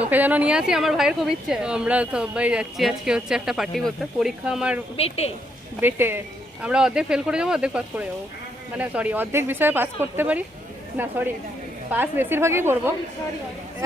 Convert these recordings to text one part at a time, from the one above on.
তোকে যেন নিয়ে আসি, আমার ভাইয়ের খুব ইচ্ছে। আমরা সবাই যাচ্ছি আজকে হচ্ছে একটা পার্টি করতে। পরীক্ষা আমার বেটে আমরা অর্ধেক ফেল করে যাবো, অর্ধেক পাস করে যাবো। মানে সরি, অর্ধেক বিষয়ে পাস করতে পারি না, সরি পাস বেশিরভাগই করবো,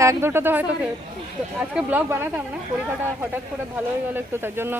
এক দুটোতে হয়তো ফেল। তো আজকে ব্লগ বানাতাম না, পরীক্ষাটা হঠাৎ করে ভালো হয়ে গেলো একটু, তার জন্য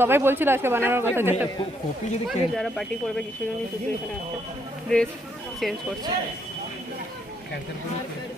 সবাই বলছিল আজকে বানানোর কথা। যেটা যারা পার্টি করবে কিছু জনই শুধু এখানে আসছে, ড্রেস চেঞ্জ করছে।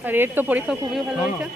আর এর তো পরীক্ষা খুবই ভালো হয়েছে,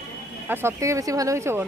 আর সব থেকে বেশি ভালো হয়েছে ওর।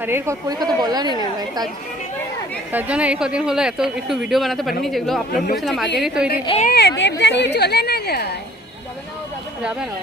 আর এর পরীক্ষা তো বলারই নেই ভাই, তার জন্য এই কদিন হলো এত একটু ভিডিও বানাতে পারিনি, যেগুলো আপলোড করছিলাম আগেরই তৈরি। যাবে না,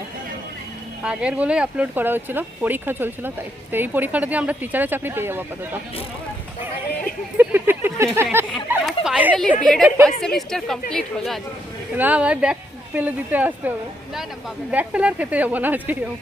আগের বলেই আপলোড করা হচ্ছিল, পরীক্ষা চলছিল তাই। তো এই পরীক্ষাটা দিয়ে আমরা টিচারের চাকরি পেয়ে যাবো আপাতত। Finally BEd first semester complete হলো আজ। না ভাই, ব্যাক পেলে দিতে আসতে হবে। না না, ব্যাক পেলে আর খেতে যাবো না আজকে। যাবো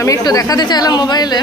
আমি একটু দেখাতে চাইলাম মোবাইলে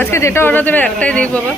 আজকে যেটা অর্ডার দেবে একটাই দিই বাবা।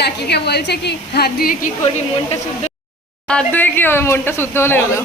লাকিকে বলছে কি হাত ধুয়ে কি করবি, মনটা শুদ্ধ। হাত ধুয়ে কি হবে, মনটা শুদ্ধ হলে হলো।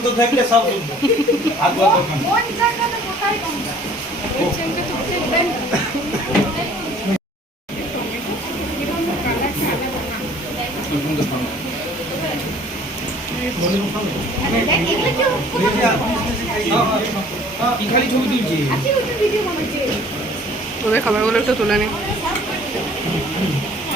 ওদের খাবারগুলো একটু তুলে নি।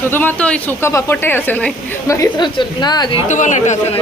শুধুমাত্র ওই শুকা পাপড়টাই আছে নাই, বাকি তো না ঋতু বানাটা আছে নাই।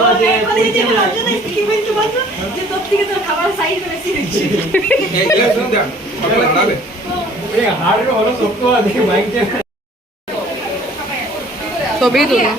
সবই তুলো।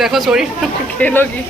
দেখো শরীর খেলো কি,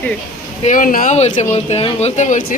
এবার না বলছে বলতে, আমি বলতে বলছি।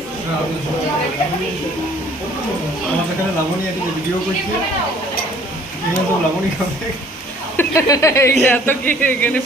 এত কি এখানে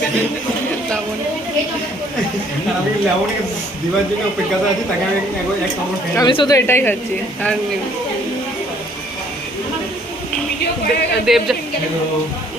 আমি শুধু এটাই খাচ্ছি। আর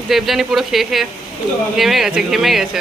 দেবজানি পুরো খেয়ে খেয়ে ঘেমে গেছে।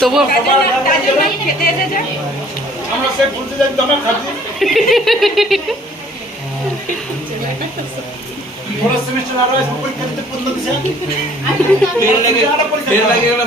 তবু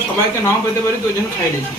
সবাইকে নাও পেতে পারি তো ওই জন্য খাই দিয়েছি।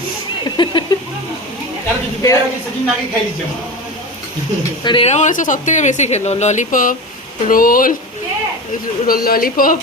এরা মনে হচ্ছে সব থেকে বেশি খেলো ললিপপ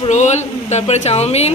রোল, তারপরে চাউমিন।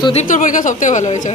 সুদীপ্তর পরীক্ষা সব থেকে ভালো হয়েছে।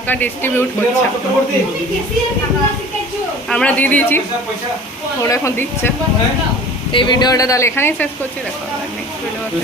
হ্যাঁ, ডিস্ট্রিবিউট করছে, আমরা দিয়ে দিয়েছি, ওরা এখন দিচ্ছে। এই ভিডিওটা তাহলে এখানেই শেষ করছি, দেখো নেক্সট ভিডিওতে।